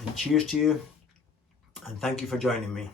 and cheers to you, and thank you for joining me.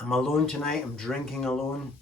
I'm alone tonight, I'm drinking alone,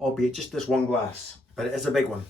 albeit just this one glass, but it is a big one.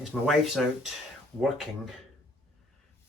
It's my wife's out working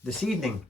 this evening.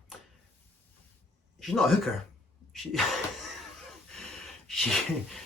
She's not a hooker. She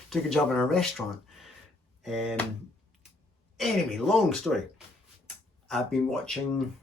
took a job in a restaurant. Anyway, long story. I've been watching,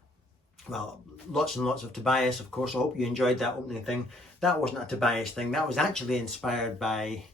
well, lots and lots of Tobias, of course. I hope you enjoyed that opening thing. That wasn't a Tobias thing. That was actually inspired by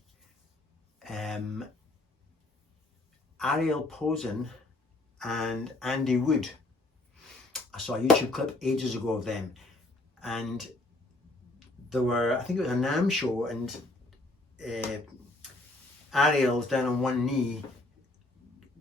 Ariel Posen and Andy Wood. I saw a YouTube clip ages ago of them, and there were, I think it was a NAMM show, and Ariel's down on one knee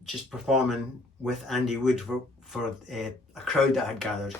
just performing with Andy Wood for a crowd that had gathered,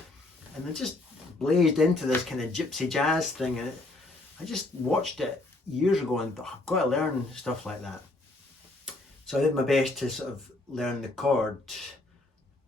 and they just blazed into this kind of gypsy jazz thing, and I just watched it years ago and thought, I've got to learn stuff like that. So I did my best to sort of learn the chords,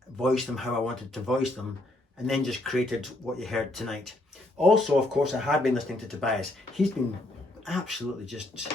voice them how I wanted to voice them, and then just created what you heard tonight. Also, of course, I had been listening to Tobias. He's been absolutely just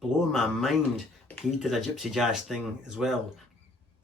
blowing my mind. He did a gypsy jazz thing as well,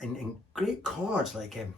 and great chords like him.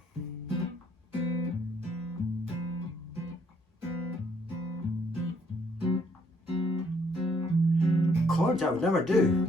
Chords I would never do.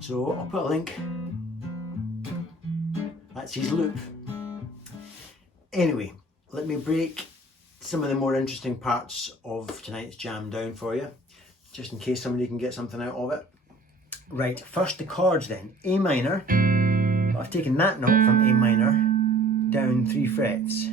So I'll put a link. That's his loop. Anyway, let me break some of the more interesting parts of tonight's jam down for you, just in case somebody can get something out of it. Right, first the chords then. A minor. I've taken that note from A minor down 3 frets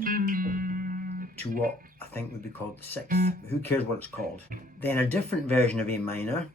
to what I think would be called the 6th. Who cares what it's called? Then a different version of A minor.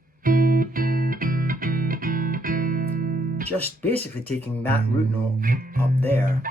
Just basically taking that root note up there.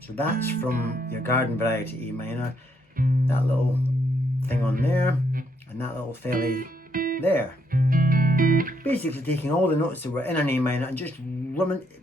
So that's from your garden variety A minor, that little thing on there, and that little felly there. Basically taking all the notes that were in an A minor and just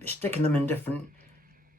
sticking them in different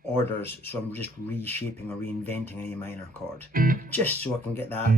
orders. So I'm just reshaping or reinventing an A minor chord, just so I can get that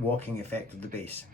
walking effect of the bass.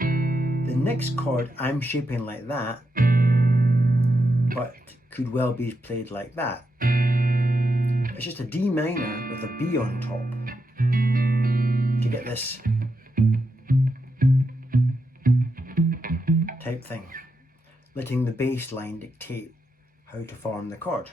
The next chord I'm shaping like that, but could well be played like that. It's just a D minor with a B on top to get this type thing, letting the bass line dictate how to form the chord.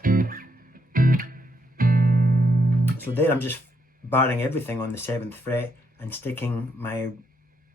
So there I'm just barring everything on the 7th fret and sticking my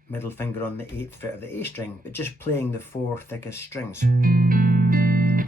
middle finger on the 8th fret of the A string, but just playing the 4 thickest strings.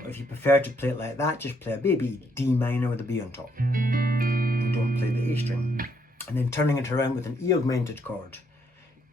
If you prefer to play it like that, just play a baby D minor with a B on top, and don't play the A string. And then turning it around with an E augmented chord,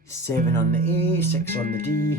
7 on the A, 6 on the D,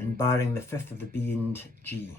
and barring the 5th of the B and G.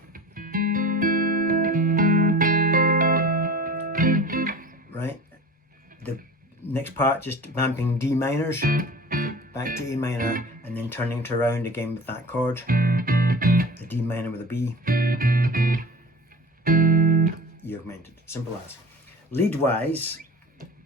Right, the next part just vamping D minors back to A minor, and then turning it around again with that chord, the D minor with a B, E augmented, simple as. Lead wise,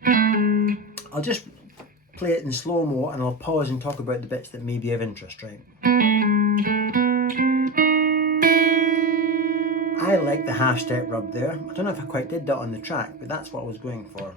I'll just play it in slow-mo and I'll pause and talk about the bits that may be of interest, right? I like the half step rub there. I don't know if I quite did that on the track, but that's what I was going for.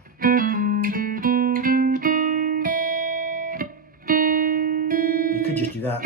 You could just do that.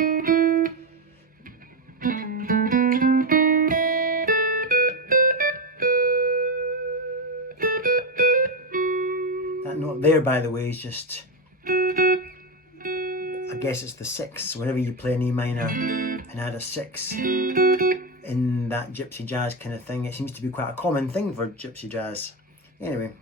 That note there, by the way, is just, I guess it's the 6. Whenever you play an E minor and add a 6 in that gypsy jazz kind of thing, it seems to be quite a common thing for gypsy jazz. Anyway.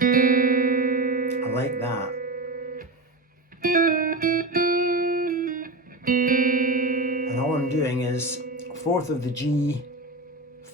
I like that. And all I'm doing is 4th of the G,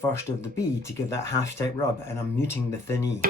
1st of the B to give that half step rub, and I'm muting the thin E.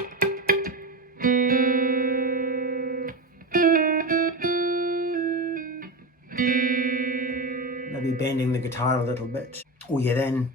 bending the guitar a little bit. Oh yeah, then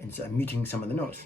instead of muting some of the notes.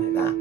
Like that.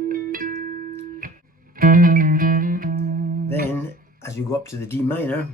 Then, as we go up to the D minor,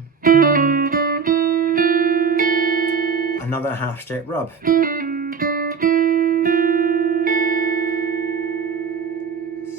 another half step rub.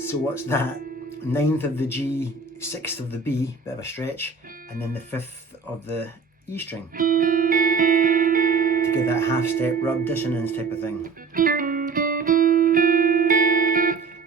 So what's that? 9th of the G, 6th of the B, bit of a stretch, and then the 5th of the E string. To give that half step rub dissonance type of thing.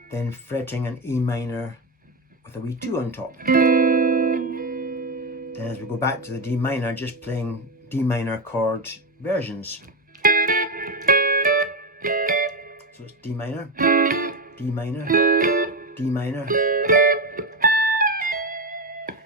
Then fretting an E minor with a wee 2 on top. Then as we go back to the D minor, just playing D minor chord versions. So it's D minor, D minor, D minor.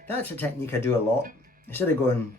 That's a technique I do a lot. Instead of going,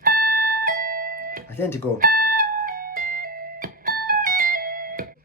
I tend to go,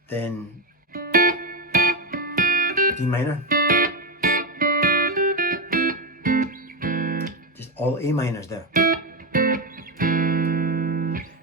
then D minor, just all A minors there.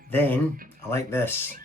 Then I like this.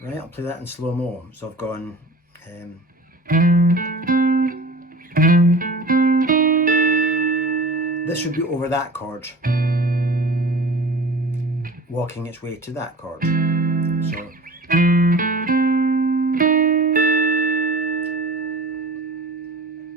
Right, I'll play that in slow-mo. So I've gone this would be over that chord, walking its way to that chord. So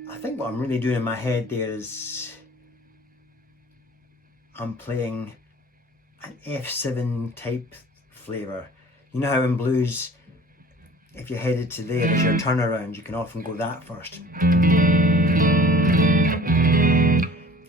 I think what I'm really doing in my head there is I'm playing an F7 type flavour. You know how in blues, if you're headed to there as your turnaround, you can often go that first.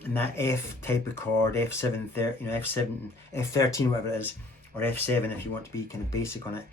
And that F type of chord, F7, F7, F13, whatever it is, or F7 if you want to be kind of basic on it,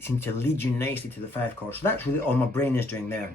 seems to lead you nicely to the 5 chord. So that's really all my brain is doing there.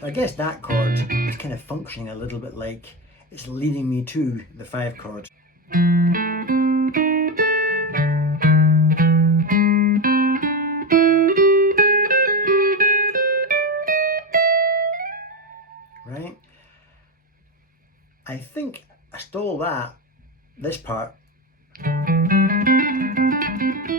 So I guess that chord is kind of functioning a little bit like it's leading me to the 5 chord. Right? I think I stole this part.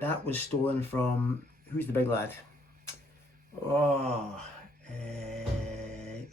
That was stolen from, who's the big lad?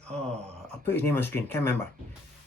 I'll put his name on the screen, can't remember.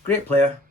Great player.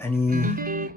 And he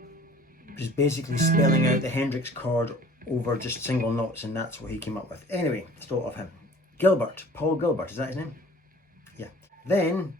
was basically spelling out the Hendrix chord over just single notes, and that's what he came up with. Anyway, stole it off him. Gilbert, Paul Gilbert, is that his name? Yeah. Then,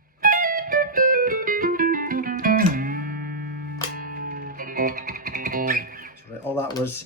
so all that was,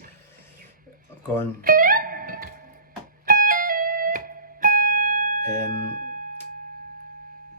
I've gone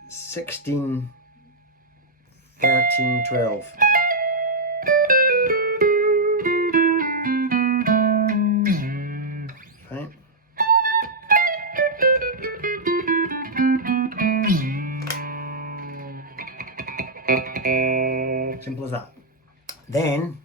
16, 13, 12. Right? Simple as that. Then,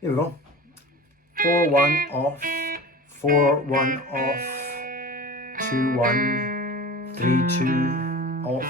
here we go. 4-1 off, 4-1 off, 2-1, 3-2 off,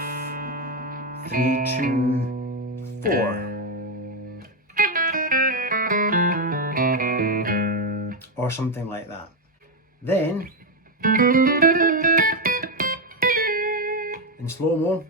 3-2, 4. Or something like that. Then, in slow-mo,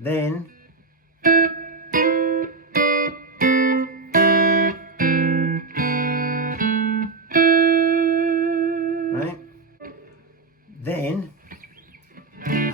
then right, then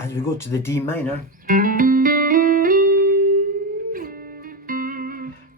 as we go to the D minor,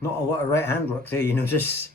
not a lot of right hand work there, you know, just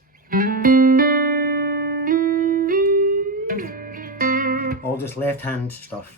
all just left hand stuff.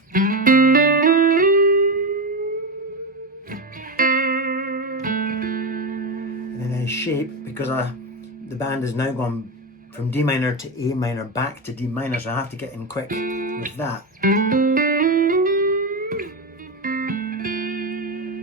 Shape, because the band has now gone from D minor to A minor back to D minor, so I have to get in quick with that.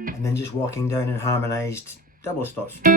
And then just walking down in harmonised double stops. Back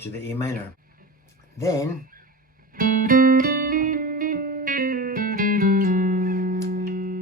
to the A minor. Then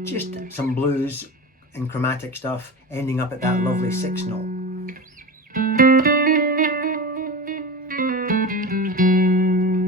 just some blues and chromatic stuff, ending up at that lovely 6th note.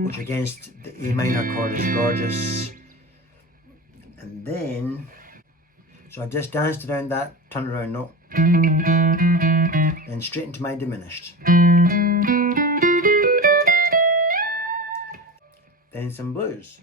Which against the A minor chord is gorgeous. And then, so I just danced around that turnaround note, then straight into my diminished. Then some blues.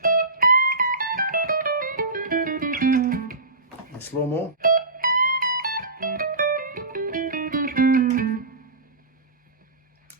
And slow-mo.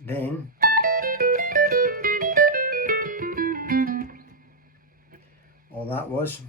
Then all that was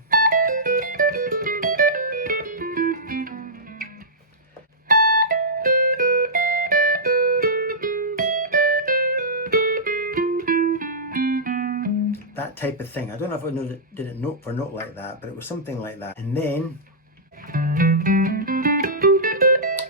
that type of thing. I don't know if I did it note for note like that, but it was something like that. And then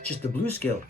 just the blues scale.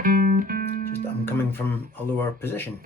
Just I'm coming from a lower position.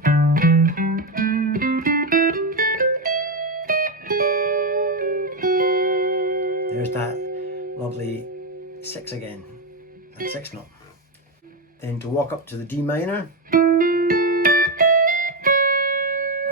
There's that lovely 6 again, that 6th note. Then to walk up to the D minor.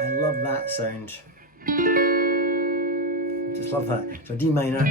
I love that sound. Just love that. So D minor,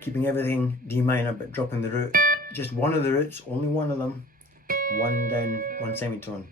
keeping everything D minor but dropping the root. Just one of the roots, only one of them, one down, one semitone.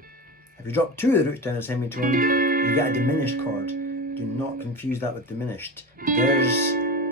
If you drop 2 of the roots down a semitone, you get a diminished chord. Do not confuse that with diminished. There's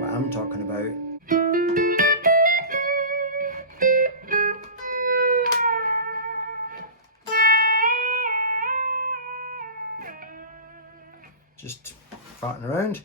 what I'm talking about. Just farting around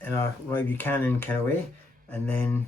in a Roy Buchanan kind of way, and then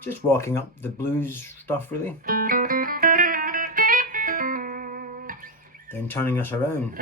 just walking up the blues stuff really, then turning us around.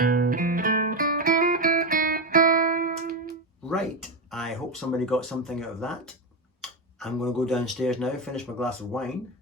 Right, I hope somebody got something out of that. I'm going to go downstairs now, finish my glass of wine,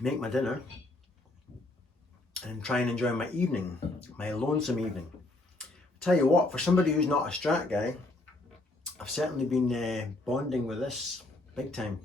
make my dinner, and try and enjoy my evening, my lonesome evening. Tell you what, for somebody who's not a Strat guy, I've certainly been bonding with this big time,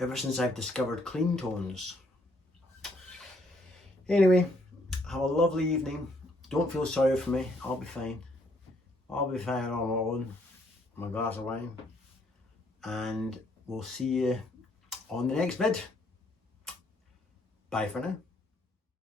ever since I've discovered clean tones. Anyway, have a lovely evening. Don't feel sorry for me, I'll be fine. I'll be fine on my own. My glass of wine, and we'll see you on the next vid. Bye for now.